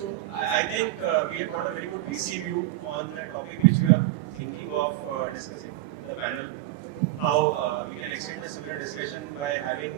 So I think we have got a very good VC view on the topic which we are thinking of discussing in the panel. How we can extend a similar discussion by having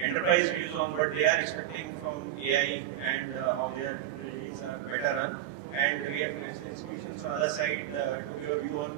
enterprise views on what they are expecting from AI and how their release are better run. And we have financial institutions on the other side to give a view on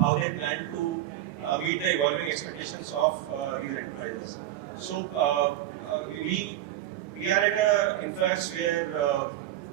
how they plan to meet the evolving expectations of these enterprises. So we are at an influx where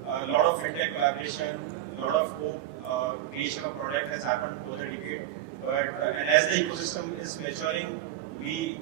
a lot of fintech collaboration, a lot of creation of product has happened over the decade. But and as the ecosystem is maturing, we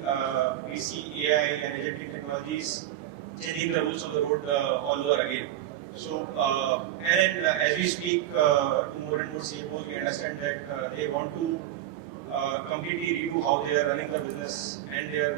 see AI and agentic technologies changing the rules of the road all over again. So and as we speak to more and more CFOs, we understand that they want to completely redo how they are running the business and their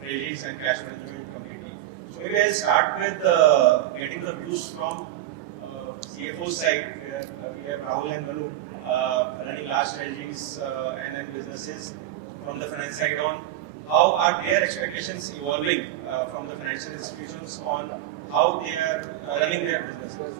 treasuries and cash management completely. So maybe I'll start with getting the views from CFO side, where we have Rahul and Manu running large treasuries and then businesses from the finance side on how are their expectations evolving from the financial institutions on how they are running their businesses.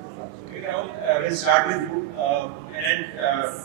Okay, Rahul, we'll start with you. And then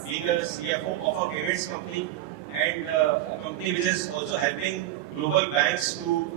being a CFO of a payments company and a company which is also helping global banks to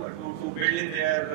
build in their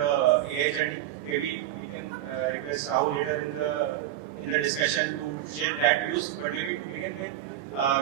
AI journey. Maybe we can request Rahul later in the discussion to share that views. But maybe to begin with,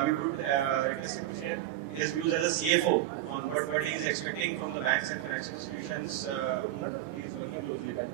we would request him to share his views as a CFO on what he is expecting from the banks and financial institutions he is working closely with.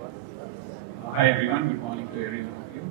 Hi everyone, good morning to every one of you.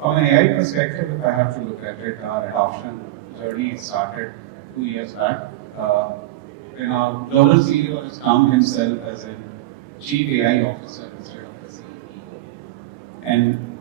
From an AI perspective, if I have to look at it, our adoption journey started 2 years back. Our global CEO has termed himself as a chief AI officer instead of the CEO. And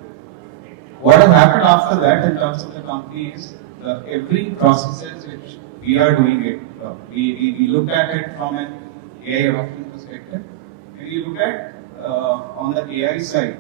what has happened after that in terms of the company is every processes which we are doing it, we look at it from an AI adoption perspective. When you look at on the AI side,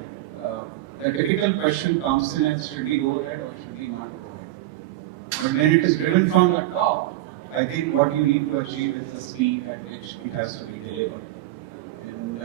the typical question comes in as should we go ahead or should we not go ahead? But when it is driven from the top, I think what you need to achieve is the speed at which it has to be delivered. And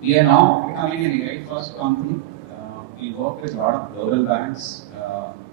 we are now becoming an AI first company. We work with a lot of global banks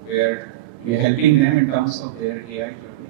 where we are helping them in terms of their AI journey.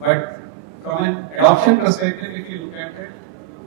But from an adoption perspective, if you look at it,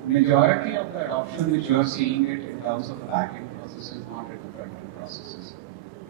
majority of the adoption which you are seeing it in terms of the back-end processes, not at the front-end processes,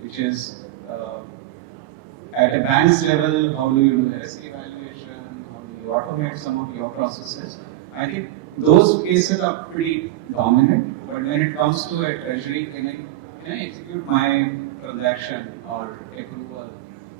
which is at a bank's level, how do you do risk evaluation, how do you automate some of your processes. I think those cases are pretty dominant, but when it comes to a treasury, can I execute my transaction or approval,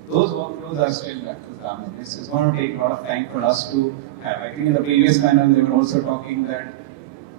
those workflows are still left to come. This is going to take a lot of time for us to have. I think in the previous panel they were also talking that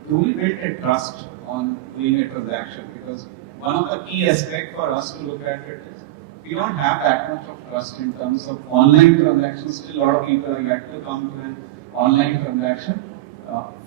do we build a trust on doing a transaction? Because one of the key aspects for us to look at it is we don't have that much of trust in terms of online transactions. Still a lot of people are yet to come to an online transaction.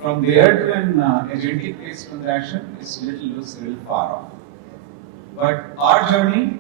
From there to an agentic based transaction, it's little far off. But our journey,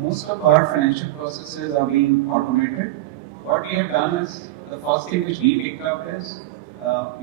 most of our financial processes are being automated. What we have done is, the first thing which we picked up is,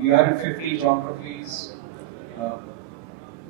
we are in 50 geographies,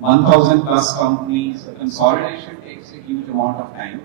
1,000 plus companies. The consolidation takes a huge amount of time.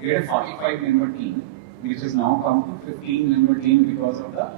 We had a 45-member team, which has now come to 15-member team because of the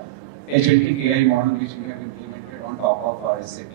agentic AI model which we have implemented on top of our SAP.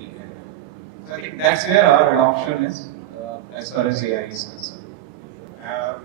So I think that's where our adoption is. As far as AI is concerned.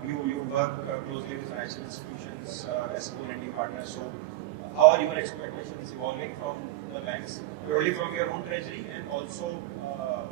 You work closely with financial institutions as a co-lending partner. So, how are your expectations evolving from the banks, purely from your own treasury and also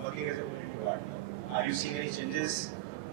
working as a co-lending partner? Are you seeing any changes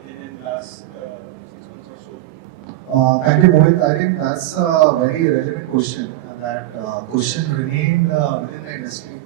in the last 6 months or so? Thank you, Mohit. I think that's a very relevant question. That question remained within the industry.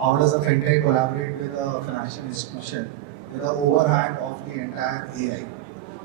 How does a fintech collaborate with a financial institution with the overhang of the entire AI?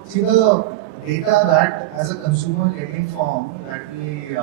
See, the data that as a consumer lending firm that we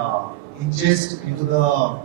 ingest into the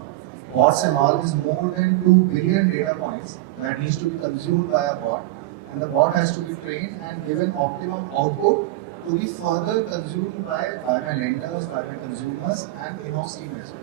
bots and all is more than 2 billion data points that needs to be consumed by a bot, and the bot has to be trained and given optimum output to be further consumed by my lenders, by my consumers and in-house team as well.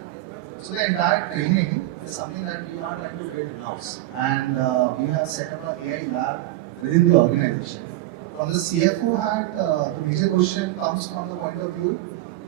So the entire training is something that we are trying to build in-house, and we have set up an AI lab within the organization. From the CFO hat, the major question comes from the point of view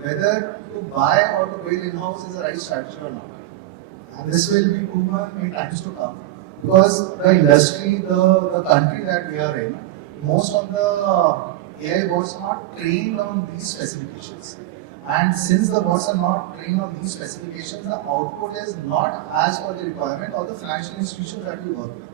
whether to buy or to build in-house is the right strategy or not. And this will be proven in times to come. Because the industry, the country that we are in, most of the AI bots are not trained on these specifications. And since the bots are not trained on these specifications, the output is not as per the requirement of the financial institutions that we work with.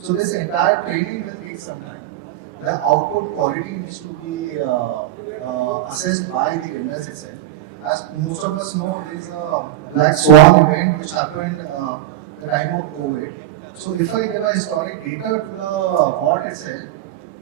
So this entire training will take some time. The output quality needs to be assessed by the vendors itself. As most of us know, there is a black swan event which happened at the time of COVID. So if I give a historic data to the bot itself,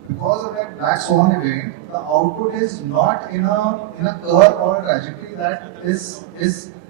because of that black swan event, the output is not in a curve or a trajectory that is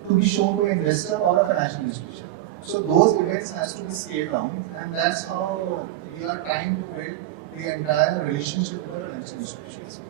to be shown to an investor or a financial institution. So those events has to be scaled down, and that's how we are trying to build the entire relationship with the financial institutions.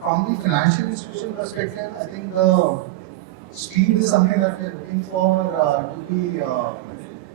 From the financial institution perspective, I think the speed is something that we are looking for to be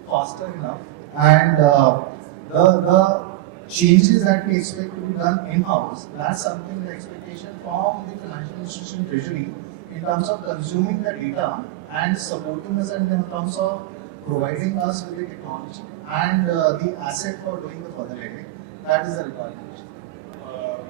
faster enough, and the changes that we expect to be done in-house, that's something the expectation from the financial institution treasury in terms of consuming the data and supporting us in terms of providing us with the technology and the asset for doing the further lending. That is the requirement.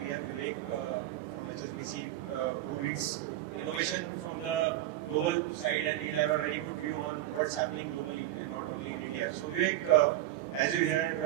We have Vivek from HSBC who leads innovation from the global side, and he'll have a very good view on what's happening globally and not only in India. So Vivek, as you heard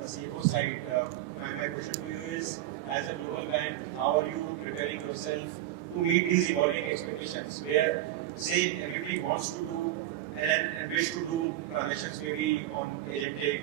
the CFO side, my question to you is, as a global bank, how are you preparing yourself to meet these evolving expectations where, say, everybody wants to do and wish to do transactions maybe on agentic,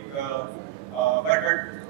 but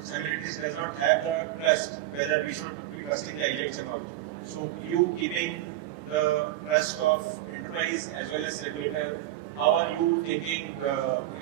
simultaneously does not have the trust whether we should be trusting the agents and all. So you keeping the trust of enterprise as well as regulator, how are you thinking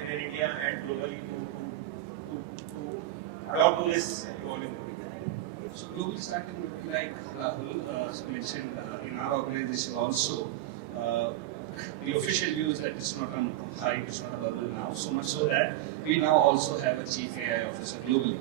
in India and globally to adopt to this evolving world? So globally starting like Rahul mentioned in our organization also, the official view is that it's not on hype, it's not a bubble now, so much so that we now also have a chief AI officer globally.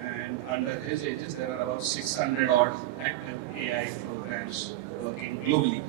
And under his aegis, there are about 600 odd active AI programs working globally.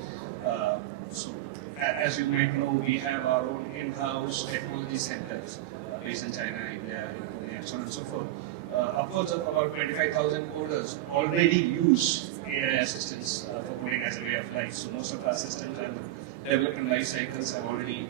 So as you might know, we have our own in-house technology centers based in China, India, and so on and so forth. Upwards of about 25,000 coders already use AI assistance for coding as a way of life. So most of our systems and development life cycles have already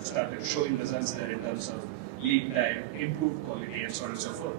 started showing results there in terms of lead time, improved quality, and so on and so forth.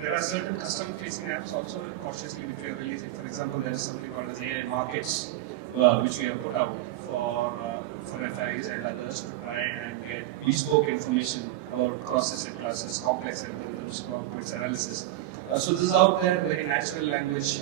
There are certain customer-facing apps also cautiously which we are releasing. For example, there is something called as AI Markets, which we have put out for FIs and others to try and get bespoke information about cross-asset classes, complex algorithms, complex analysis. So this is out there, very natural language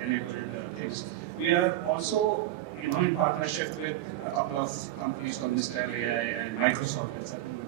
enabled things. We are also, in partnership with a couple of companies called Mr. AI and Microsoft in certain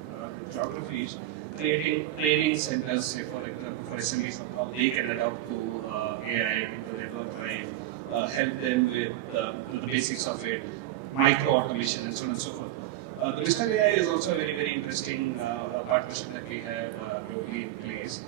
geographies, creating training centers, say for example, for SMEs on how they can adapt to AI into their work life, help them with the basics of it, micro automation, and so on and so forth. The Mr. AI is also a very, very interesting partnership that we have globally in place.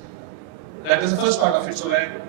That is the first part of it. So where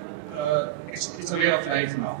it's a way of life now.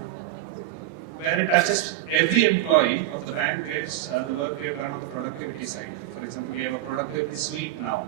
Where it touches every employee of the bank is the work we have done on the productivity side. For example, we have a productivity suite now,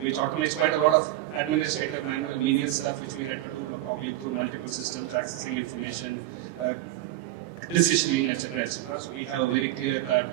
which automates quite a lot of administrative manual menial stuff which we had to do probably through multiple systems, accessing information, decisioning, etc., etc. So we have a very clear-cut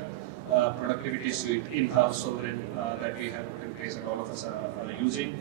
productivity suite in-house sovereign that we have put in place and all of us are using.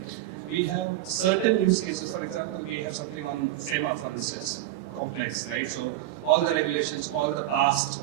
We have certain use cases. For example, we have something on FEMA, for instance, complex, right? So all the regulations, all the past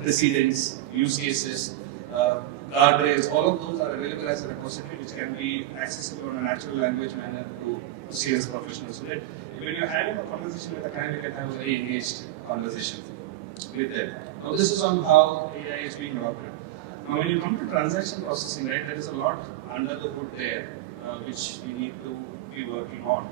precedents, use cases, guardrails, all of those are available as a repository which can be accessible in a natural language manner to sales professionals. So that when you're having a conversation with a client, you can have a very engaged conversation with them. Now this is on how AI is being adopted. Now when you come to transaction processing, right, there is a lot under the hood there which we need to be working on.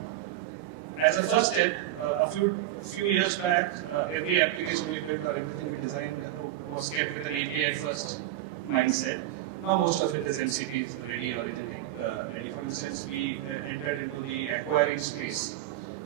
As a first step, a few years back, every application we built or everything we designed was kept with an API first mindset. Now most of it is MCPs ready or ready. For instance, we entered into the acquiring space.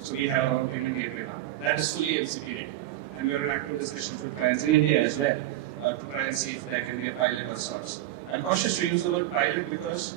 So we have our own payment gateway now. That is fully MCP ready. And we are in active discussions with clients in India as well to try and see if there can be a pilot of sorts. I'm cautious to use the word pilot because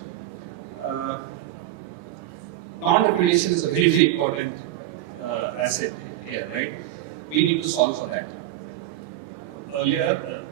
non-repudiation is a very, very important asset here, right? We need to solve for that. Earlier,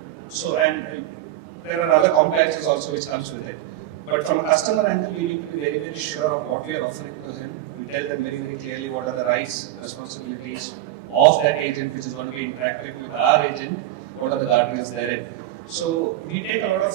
there are other compliances also which comes with it. But from a customer angle, we need to be very, very sure of what we are offering to him. We tell them very, very clearly what are the rights, responsibilities of that agent which is going to be interacting with our agent, what are the guardrails therein. So we take a lot of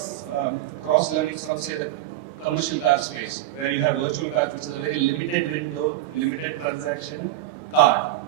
cross learnings from, say, the commercial car space, where you have virtual cards, which is a very limited window, limited transaction card.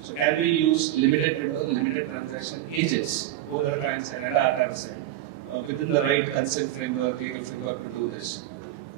So can we use limited window, limited transaction agents, both our client side and our client side, within the right consent framework, legal framework to do this?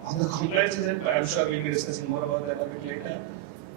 On the compliance end, I'm sure we'll be discussing more about that a bit later.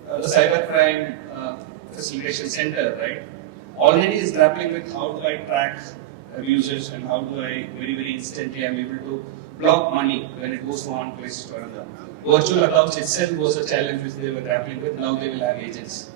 The cybercrime facilitation center, right, already is grappling with how do I track abusers and how do I very, very instantly I'm able to block money when it goes from one place to another. Virtual accounts itself was a challenge which they were grappling with. Now they will have agents.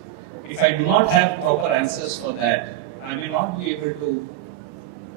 If I do not have proper answers for that, I may not be able to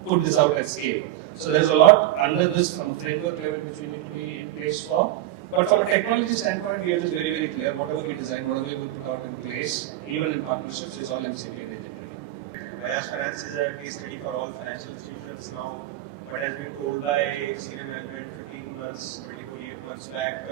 put this out at scale. So there's a lot under this from a framework level which we need to be in place for. But from a technology standpoint, we are just very, very clear. Whatever we design, whatever we will put out in place, even in partnerships, is all MCP and agent ready. Bajaj Finance is a case study for all financial institutions now. But as been told by senior management 15 months, 24 months back,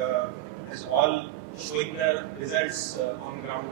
is all showing the results on ground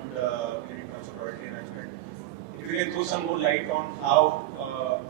in terms of product management. If you can throw some more light on how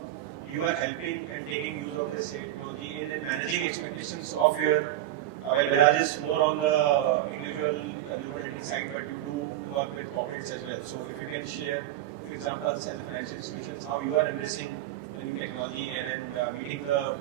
you are helping and taking use of this technology and then managing expectations of your, well, Bajaj is more on the individual consumer lending side, but you do work with corporates as well. So if you can share, for example, as a financial institutions, how you are embracing the new technology and then meeting the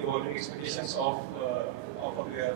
evolving expectations of your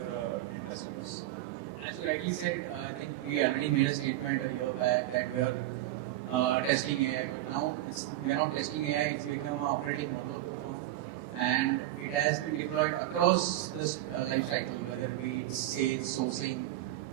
customers. As you rightly said, I think we already made a statement a year back that we are testing AI, but now we are not testing AI, it's become an operating model. And it has been deployed across this life cycle, whether it be sales, sourcing,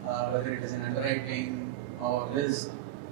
whether it is in underwriting, or risk,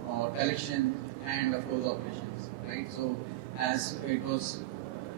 or collection, and of course operations, right? So as it was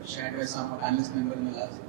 shared by some panelist member in the last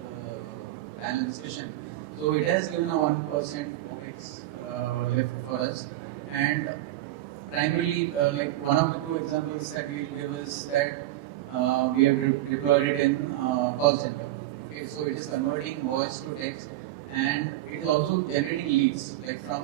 panel discussion, so it has given a 1% OpEx lift for us. And primarily, like one of the two examples that we will give is that we have deployed it in call center. Okay, so it is converting voice to text, and it is also generating leads, like from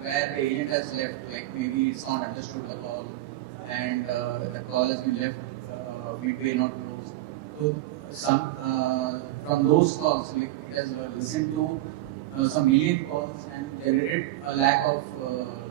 where the agent has left, like maybe it's not understood the call, and the call has been left midway, not closed. So some from those calls, like it has listened to some million calls and generated a lack of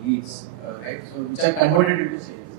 leads, right? So which are converted into sales.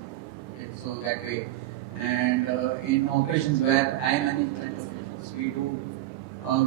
Okay, so that way. And in operations where I manage client operations,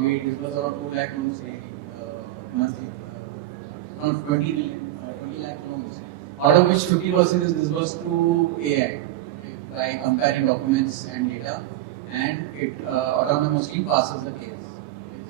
we disburse around 2 lakh loans daily, monthly, around 20 lakh loans, out of which 50% is disbursed through AI, okay, by comparing documents and data, and it autonomously passes the case. Okay,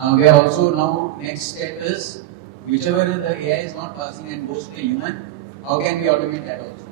so we are also now, next step is, whichever the AI is not passing and goes to a human, how can we automate that also?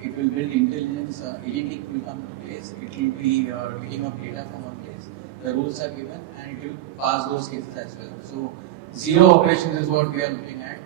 It will build intelligence, agentic will come to place, it will be picking up data from one place, the rules are given, and it will pass those cases as well. So, zero operations is what we are looking at.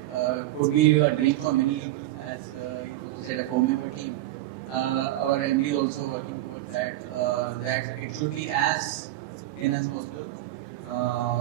Could be a dream for many, as you said, a co-member team. Our MD is also working towards that, that it should be as thin as possible.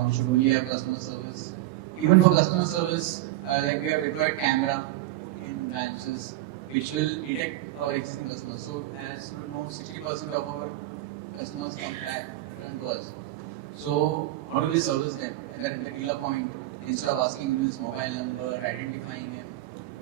We should only have customer service. Even for customer service, like we have deployed camera in branches, which will detect our existing customers. So as you know, 60% of our customers come back, return to us. So how do we service them? And at the dealer point, instead of asking him his mobile number, identifying him,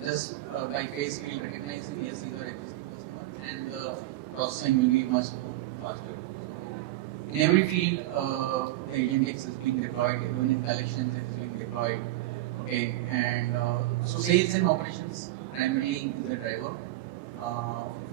just by face we'll recognize him, yes, he's our existing customer, and the processing will be much more faster. In every field, the agentics is being deployed, even in collections it is being deployed. Okay, and so sales and operations primarily is the driver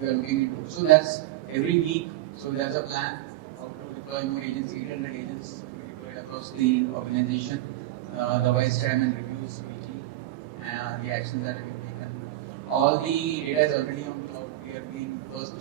we are looking into. So that's every week. So there's a plan how to deploy more agents, 800 agents we deployed across the organization. The vice chairman reviews weekly the actions that have been taken. All the data is already on cloud. We have been first,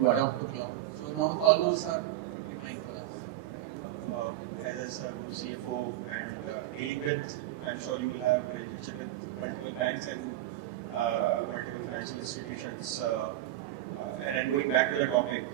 to adopt to cloud. So now all those are fine for us. As a CFO and dealing with, I'm sure you will have a relationship with multiple banks and multiple financial institutions. And then going back to the topic,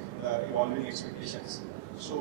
evolving expectations. So,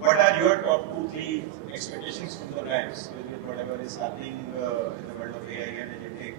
what are your top 2-3 expectations from the banks with whatever is happening in the world of AI and agentic?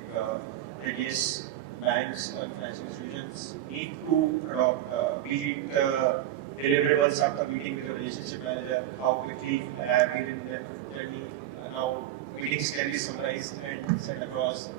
That yes, banks and financial institutions need to adopt, be it deliverables after meeting with the relationship manager, how quickly have been in the journey, how meetings can be summarized and sent across.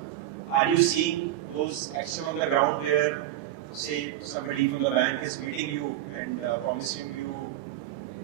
Are you seeing those action on the ground where, say, somebody from the bank is meeting you and promising you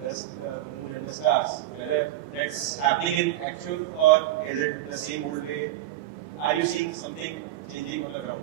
the moon and the stars? Whether that's happening in actual or is it the same old way? Are you seeing something changing on the ground?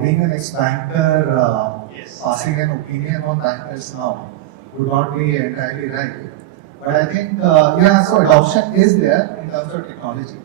Being an ex-banker, Yes. passing an opinion on bankers now would not be entirely right. But I think, so adoption is there in terms of technology.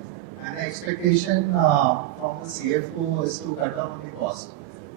And the expectation from the CFO is to cut down on the cost.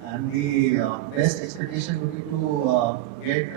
And the best expectation would be to get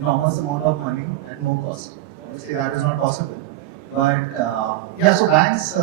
enormous amount of money at no cost. Obviously, that is not possible. But so banks,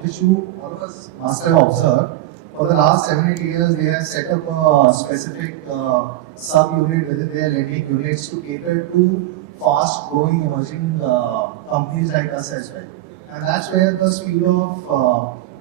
which all of us must have observed, for the last 7-8 years, they have set up a specific sub-unit within their lending units to cater to fast-growing emerging companies like us as well. And that's where the speed of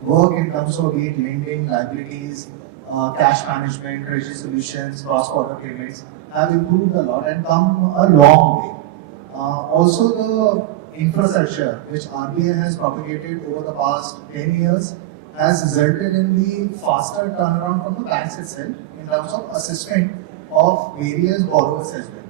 work in terms of be it lending, liabilities, cash management, treasury solutions, cross-border payments have improved a lot and come a long way. Also, the infrastructure which RBI has propagated over the past 10 years has resulted in the faster turnaround from the banks itself in terms of assessment of various borrowers as well.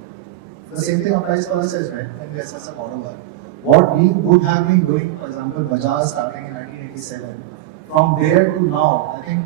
The same thing applies for us as well when we assess a borrower. What we would have been doing, for example, Bajaj starting in 1987, from there to now, I think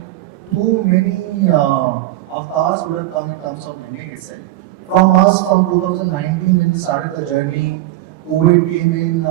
too many avatars would have come in terms of lending itself. From us, from 2019 when we started the journey, COVID came in,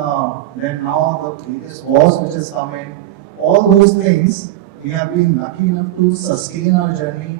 then now the various wars which has come in, all those things, we have been lucky enough to sustain our journey,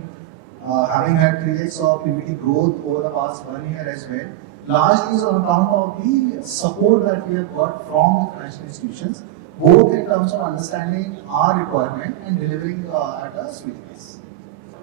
having had 3x of PBT growth over the past 1 year as well. Largely is on account of the support that we have got from the financial institutions, both in terms of understanding our requirement and delivering at a sweet pace.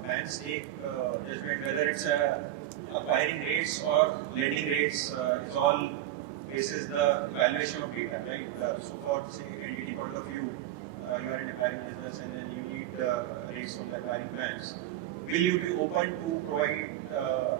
Banks take judgment whether it's acquiring rates or lending rates, it's all basis the valuation of data, right? So for say NTT point of view, you are in acquiring business and then you need rates from the acquiring banks. Will you be open to provide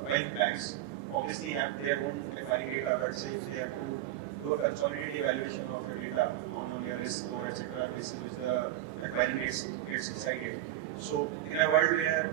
wealth banks? Obviously have their own acquiring data, but say if they have to do a consolidated evaluation of your data on your risk score, etc., this is which the acquiring rates gets decided. So in a world where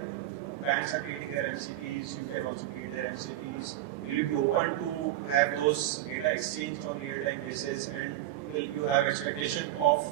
banks are creating their MCPs, you can also create their MCPs. Will you be open to have those data exchanged on real-time basis, and will you have expectation of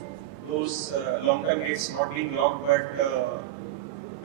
those long-term rates not being locked but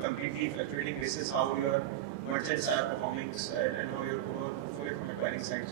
completely fluctuating basis how your merchants are performing and how your portfolio from acquiring side?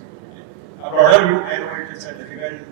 A broader view, I know it's a difficult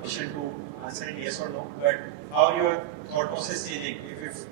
question to answer in yes or no, but how your thought process changing? If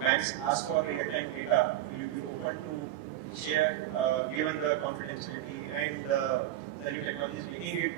banks ask for real-time data, will you be open to share given the confidentiality and the new technology is making it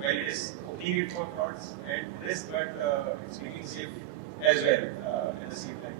well, it is opening it for frauds and risk, but it's making safe as well at the same time.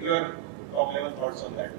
Your top level thoughts on that?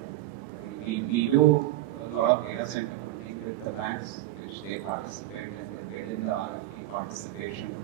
We do a lot of data center working with the banks, which they participate and they get in the RFP participation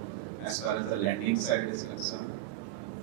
as far as the lending side is concerned.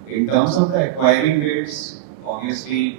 In terms of the acquiring rates, obviously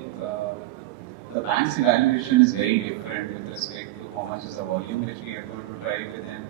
the bank's evaluation is very different with respect to how much is the volume which we are going to drive with them,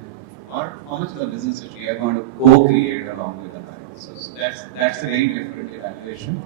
or how much is the business which we are going to co-create along with the bank. So that's a very different evaluation.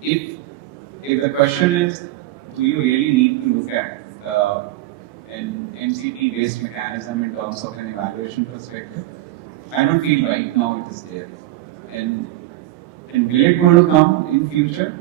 If the question is, do you really need to look at an MCP-based mechanism in terms of an evaluation perspective? I don't feel right now it is there. And will it going to come in future?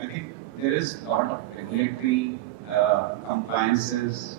I think there is a lot of regulatory compliances,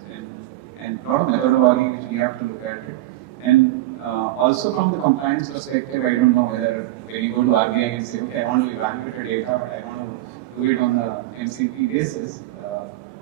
and a lot of methodology which we have to look at it. And also from the compliance perspective, I don't know whether when you go to RBI and say, okay, I want to evaluate the data, but I want to do it on the MCP basis,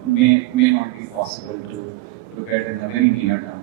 may not be possible to look at in the very near term.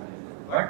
But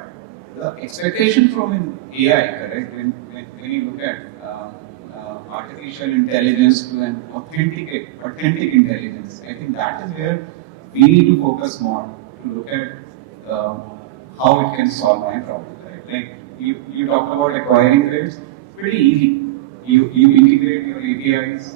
the expectation from an AI, correct, when you look at artificial intelligence to an authentic intelligence, I think that is where we need to focus more to look at how it can solve my problem. Right? Like you talked about acquiring rates, it's pretty easy. You integrate your APIs,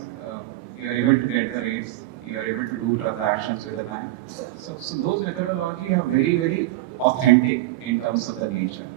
you are able to get the rates, you are able to do transactions with the bank. So those methodologies are very, very authentic in terms of the nature.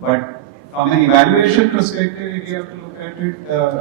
But from an evaluation perspective, if you have to look at it,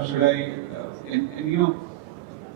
should I, and you know,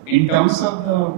in terms of the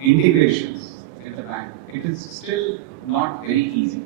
integrations with the bank, it is still not very easy.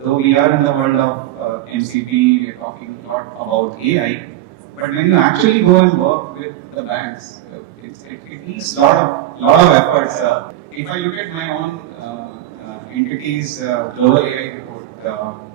Though we are in the world of MCP, we are talking a lot about AI, but when you actually go and work with the banks, it needs a lot of efforts. If I look at my own entity's global AI report,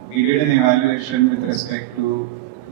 we did an evaluation with respect to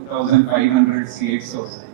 2,500 CXOs,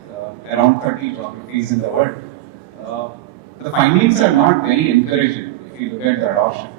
around 30 geographies in the world. The findings are not very encouraging if you look at the adoption,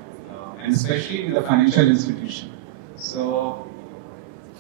and especially in the financial institution. So,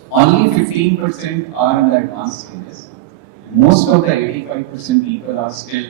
only 15% are in the advanced stages. Most of the 85% people are still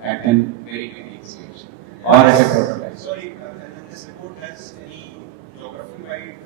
at a very beginning stage or at a prototype. Sorry, and this report has any geography-wide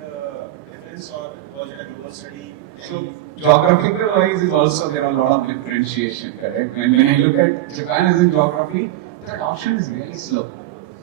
difference, or was it a global study? So, geographical wise is also there are a lot of differentiation, correct? When I look at Japan as in geography, the adoption is very slow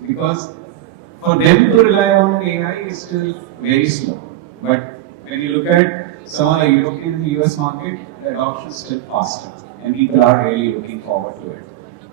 because for them to rely on AI is still very slow. But when you look at some of the European and US market, the adoption is still faster and people are really looking forward to it.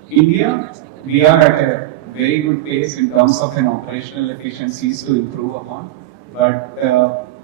India, we are at a very good pace in terms of an operational efficiencies to improve upon, but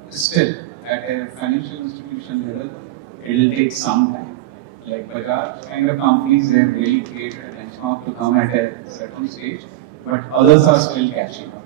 still at a financial institution level, it will take some time. Like Bajaj kind of companies, they have really created a benchmark to come at a certain stage, but others are still catching up.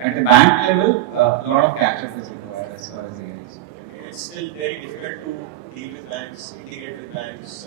At a bank level, a lot of catch-up is required as far as AI is. It's still very difficult to deal with banks, integrate with banks.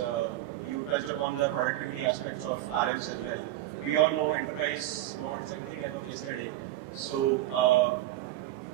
You touched upon the productivity aspects of RMs as well. We all know enterprise wants everything as of yesterday. So,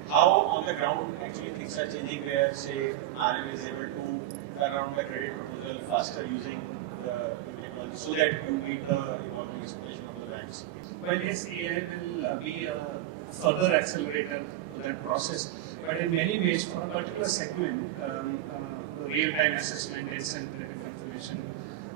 how on the ground actually things are changing where, say, RM is able to turn around the credit proposal faster using the technology so that you meet the evolving expectation of the banks? Well, yes, AI will be a further accelerator to that process. But in many ways, for a particular segment, the real-time assessment, instant credit confirmation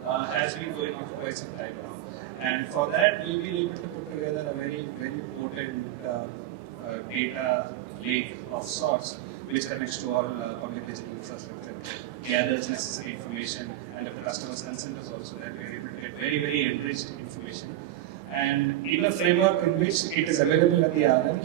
has been going on for quite some time now. And for that, we'll be able to put together a very, very potent data lake of sorts, which connects to all public digital infrastructure, gathers necessary information, and if the customer's consent is also there, we are able to get very, very enriched information. And in a framework in which it is available at the RM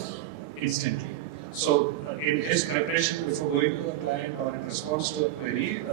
instantly. So, in his preparation before going to a client or in response to a query,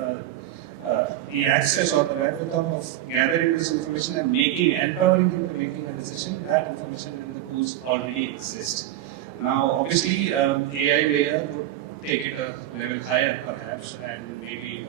the access or the wherewithal of gathering this information and empowering him to making a decision, that information in the tools already exist. Now, obviously, AI layer would take it a level higher perhaps and maybe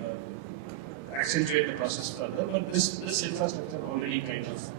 accentuate the process further, but this infrastructure already kind of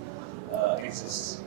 exists.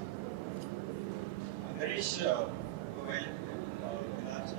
Harish, Bajaj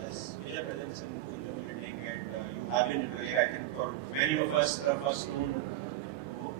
has major presence in consumer lending, and you have been really, I think, for many of us, the first known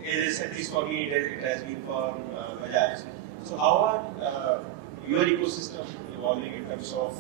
is, at least for me, it has been for Bajaj. So, how are your ecosystem evolving in terms of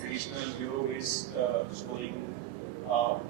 traditional bureau-based scoring? How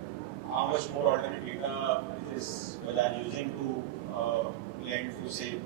much more alternate data is Bajaj using to lend to, say,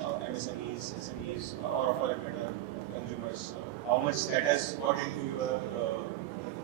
MSMEs, SMEs, or for that matter, consumers? How much that has got into your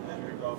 management of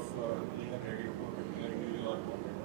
giving a credit to a particular individual or corporate?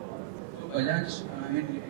So Bajaj,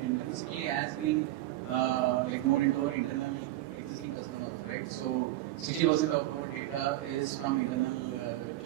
intrinsically has been like more into our internal existing customers, right? So 60% of our data is from internal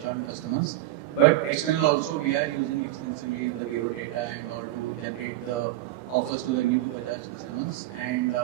joint customers, but external also we are using extensively the bureau data and all to generate the offers to the new Bajaj customers, and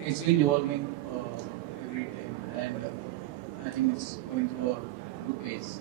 it's been evolving every time. I think it's going through a good pace.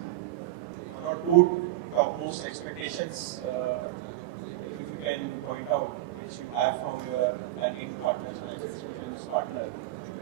One or two topmost expectations, if you can point out, which you have from your banking partners, financial institutions partner,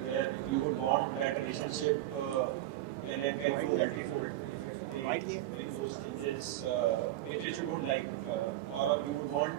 where you would want that relationship can improve multifold. If they make those changes, which you would like, or you would want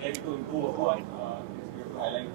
them to improve upon, if you have to highlight.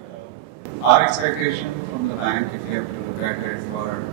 Our expectation from the bank, if you have to look at it for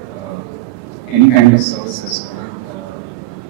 any kind of services,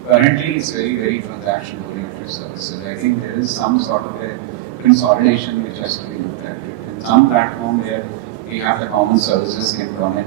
currently it's very transaction oriented services. I think there is some sort of a consolidation which has to be looked at. In some platform where we have the common services can come in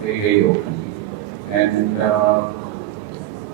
very openly. And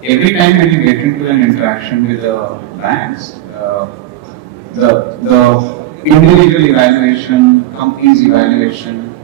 every time when you get into an interaction with the banks, the individual evaluation, company's evaluation,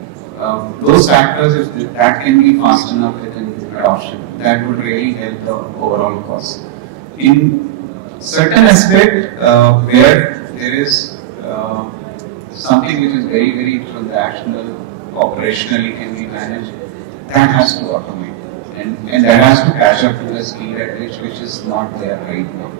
those factors, if that can be fast enough within adoption, that would really help the overall cost. In certain aspect where there is something which is very transactional, operationally can be managed, that has to automate. And that has to catch up to the speed at which is not there right now.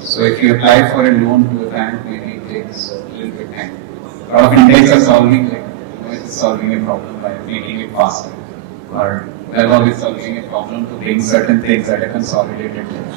So if you apply for a loan to a bank, maybe it takes a little bit time. A lot of fintechs are solving a problem by making it faster. Or they're always solving a problem to bring certain things at a consolidated level.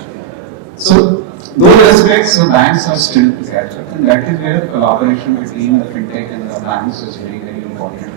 So those aspects the banks are still to catch up, and that is where the collaboration between the fintech and the banks is very important.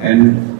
And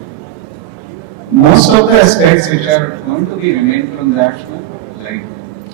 most of the aspects which are going to be remain transactional, like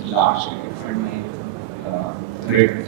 large ticket funding, threat,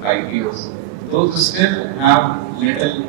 IPOs, those still have little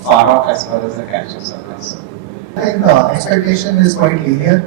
far off as far as the catches are concerned. I think expectation is quite linear.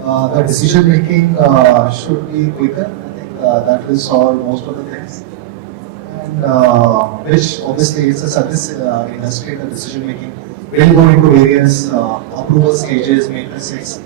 The decision making should be quicker. I think that will solve most of the things. And which obviously is a service industry, the decision making will go into various approval stages, matrices.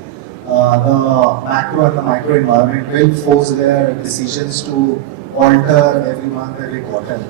The macro and the micro environment will force their decisions to alter every month, every quarter.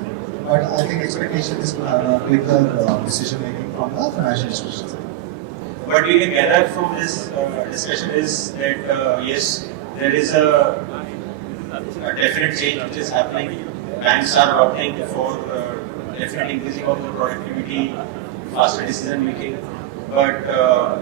But I think expectation is to have a quicker decision making from the financial institutions. What we can gather from this discussion is that yes, there is a definite change which is happening. Banks are opting for definitely increasing of the productivity, faster decision making. But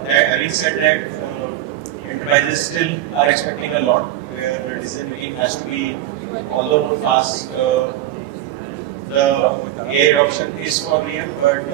having said that, enterprises still are expecting a lot, where decision making has to be although more fast. The AI adoption is for real, but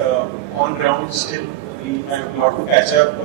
on ground still we have a lot to catch up.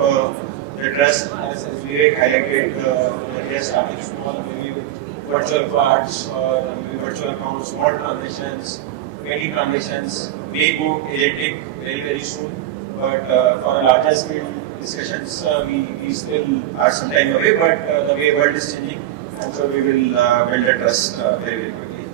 The trust, as Vivek highlighted, that we are starting small, maybe with virtual cards or maybe virtual accounts, small transactions, many transactions may go agentic very soon. But for a larger scale discussions, we still are some time away. But the way world is changing, I'm sure we will build a trust very quickly.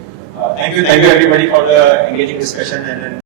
Thank you everybody for the engaging discussion and